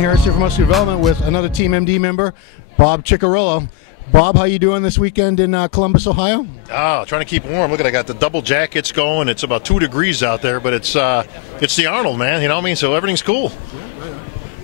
Harris here from Muscular Development with another Team MD member, Bob Cicherillo. Bob, how you doing this weekend in Columbus, Ohio? Oh, trying to keep warm. Look at, I got the double jackets going. It's about 2 degrees out there, but it's the Arnold, man. You know what I mean? So everything's cool.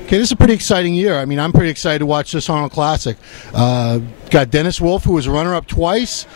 Okay, this is a pretty exciting year. I mean, I'm pretty excited to watch this Arnold Classic. Got Dennis Wolf, who was runner-up twice,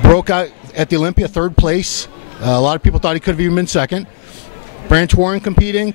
broke out at the Olympia, 3rd place. A lot of people thought he could have even been 2nd. Branch Warren competing,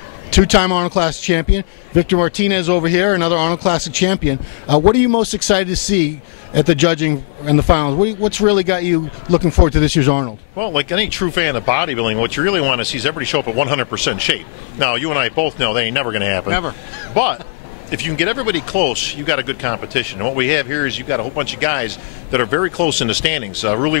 2-time Arnold Classic champion. Victor Martinez over here, another Arnold Classic champion. What are you most excited to see at the judging and the finals? What's really got you looking forward to this year's Arnold? Well, like any true fan of bodybuilding, what you really want to see is everybody show up at 100% shape. Now, you and I both know that ain't never going to happen. Never. But if you can get everybody close, you've got a good competition. And what we have here is you've got a whole bunch of guys that are very close in the standings. Ruly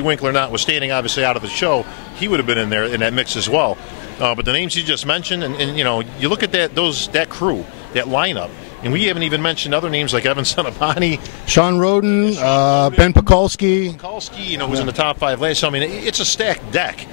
Winkler notwithstanding, obviously out of the show, he would have been in there in that mix as well. But the names you just mentioned, and you know, you look at that crew, that lineup, and we haven't even mentioned other names like Evan Sanabani, Sean Roden, Ben Pekulski. You know, who's in the top 5 last. So I mean, it's a stacked deck.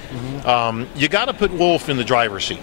You got to put Wolf in the driver's seat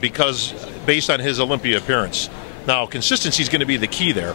because based on his Olympia appearance. Now, consistency is going to be the key there.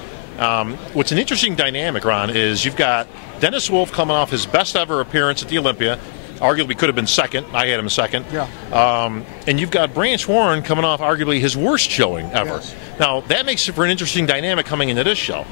What's an interesting dynamic, Ron, is you've got Dennis Wolf coming off his best ever appearance at the Olympia. Arguably could have been 2nd. I had him 2nd. Yeah. And you've got Branch Warren coming off arguably his worst showing ever. Yes. Now, that makes it for an interesting dynamic coming into this show.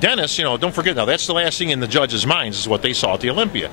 Dennis, you know, don't forget now, that's the last thing in the judges' minds is what they saw at the Olympia.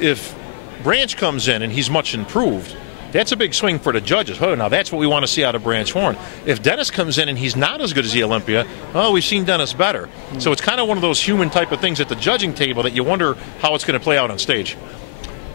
If Branch comes in and he's much improved, that's a big swing for the judges. Oh, now that's what we want to see out of Branch Warren. If Dennis comes in and he's not as good as the Olympia, well, we've seen Dennis better. So it's kind of one of those human type of things at the judging table that you wonder how it's going to play out on stage.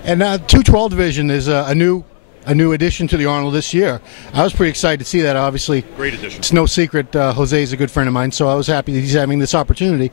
And 212 division is a new addition to the Arnold this year. I was pretty excited to see that. Obviously, great addition. It's no secret Jose is a good friend of mine, so I was happy that he's having this opportunity.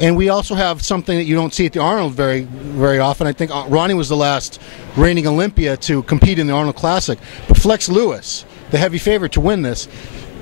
And we also have something that you don't see at the Arnold very, very often. I think Ronnie was the last reigning Olympia to compete in the Arnold Classic. But Flex Lewis, the heavy favorite to win this,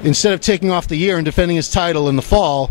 instead of taking off the year and defending his title in the fall,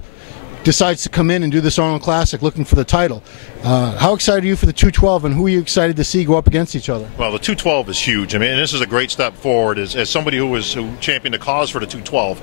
decides to come in and do this Arnold Classic looking for the title. How excited are you for the 212, and who are you excited to see go up against each other? Well, the 212 is huge. I mean, and this is a great step forward. As somebody who championed the cause for the 212,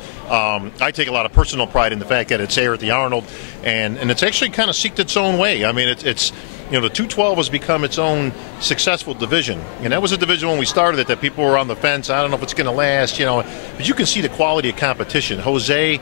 I take a lot of personal pride in the fact that it's here at the Arnold, and it's actually kind of seeked its own way. I mean, it's you know, the 212 has become its own successful division, and that was a division when we started it that people were on the fence. I don't know if it's going to last, you know, but you can see the quality of competition. Jose,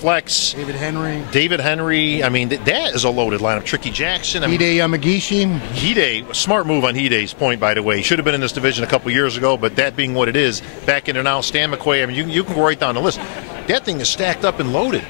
Flex, David Henry. I mean, that is a loaded lineup. Tricky Jackson. Hide Yamagishi. Hide, smart move on Hide's point, by the way. He should have been in this division a couple years ago, but that being what it is, back in there now. Stan McQuay. I mean, you can go right down the list. That thing is stacked up and loaded.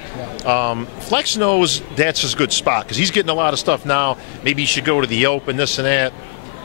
Flex knows that's his good spot because he's getting a lot of stuff now. Maybe he should go to the Open, this and that.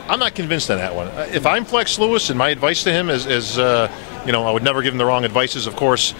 I'm not convinced on that one. If I'm Flex Lewis, and my advice to him is you know, I would never give him the wrong advices, of course.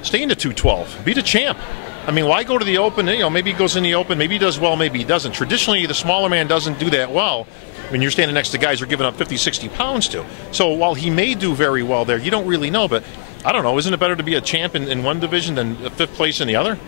Stay in the 212. Be the champ. I mean, why go to the Open? You know, maybe he goes in the Open. Maybe he does well. Maybe he doesn't. Traditionally, the smaller man doesn't do that well when you're standing next to guys who are giving up 50, 60 pounds to. So while he may do very well there, you don't really know. But I don't know. Isn't it better to be a champ in one division than 5th place in the other?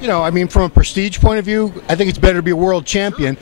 You know, I mean, from a prestige point of view, I think it's better to be a world champion.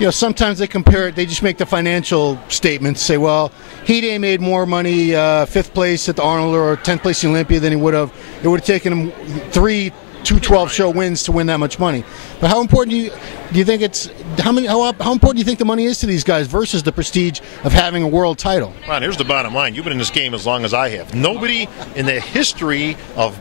You know, sometimes they compare it, they just make the financial statements, say, well, Hide made more money 5th place at the Arnold or 10th place in Olympia than he would have. It would have taken him 3 212 show wins to win that much money. But how important do you think it's how important do you think the money is to these guys versus the prestige of having a world title? Ron, here's the bottom line. You've been in this game as long as I have. Nobody in the history of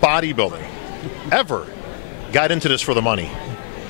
bodybuilding ever got into this for the money.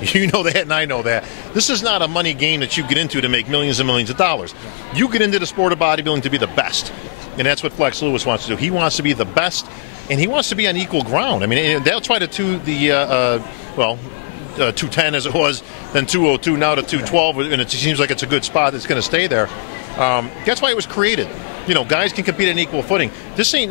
You know that, and I know that. This is not a money game that you get into to make millions and millions of dollars. You get into the sport of bodybuilding to be the best, and that's what Flex Lewis wants to do. He wants to be the best, and he wants to be on equal ground. I mean, that's why the 210 as it was, then 202, now to 212, and it seems like it's a good spot. It's going to stay there. That's why it was created. You know, guys can compete on equal footing. This ain't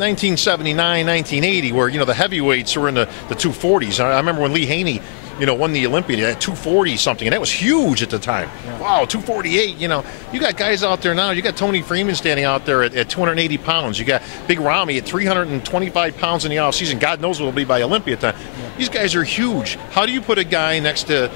1979, 1980, where, you know, the heavyweights were in the 240s. I remember when Lee Haney, you know, won the Olympia at 240 something, and that was huge at the time. Yeah. Wow, 248. You know, you got guys out there now. You got Tony Freeman standing out there at 280 pounds. You got Big Ramy at 325 pounds in the offseason. God knows what it'll be by Olympia time. Yeah. These guys are huge. How do you put a guy next to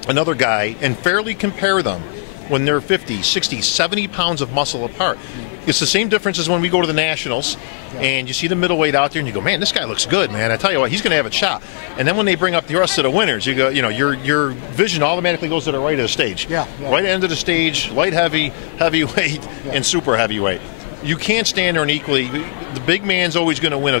another guy and fairly compare them when they're 50, 60, 70 pounds of muscle apart. It's the same difference as when we go to the Nationals and you see the middleweight out there and you go, man, this guy looks good, man. I tell you what, he's going to have a shot. And then when they bring up the rest of the winners, you go, you know, your vision automatically goes to the right of the stage. Right end of the stage, light heavy, heavyweight, and super heavyweight. You can't stand there and equally. The big man's always going to win a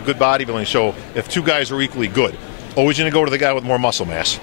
good bodybuilding show if two guys are equally good. Always going to go to the guy with more muscle mass.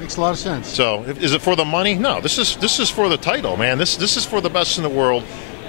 Makes a lot of sense. So, is it for the money? No, this is for the title, man. This is for the best in the world.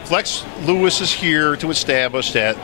Flex Lewis is here to establish that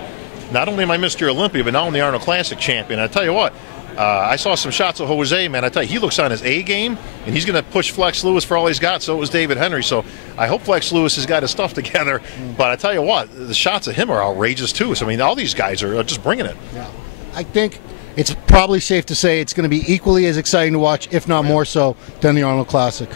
not only am I Mr. Olympia, but not only Arnold Classic champion. I tell you what, I saw some shots of Jose, man. I tell you, he looks on his A game, and he's going to push Flex Lewis for all he's got. So was David Henry. So I hope Flex Lewis has got his stuff together. But I tell you what, the shots of him are outrageous too. So I mean, all these guys are just bringing it. Yeah, I think it's probably safe to say it's going to be equally as exciting to watch, if not more so, than the Arnold Classic.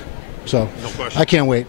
So no question. I can't wait.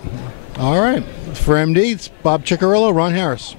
All right. For MD, it's Bob Cicherillo, Ron Harris.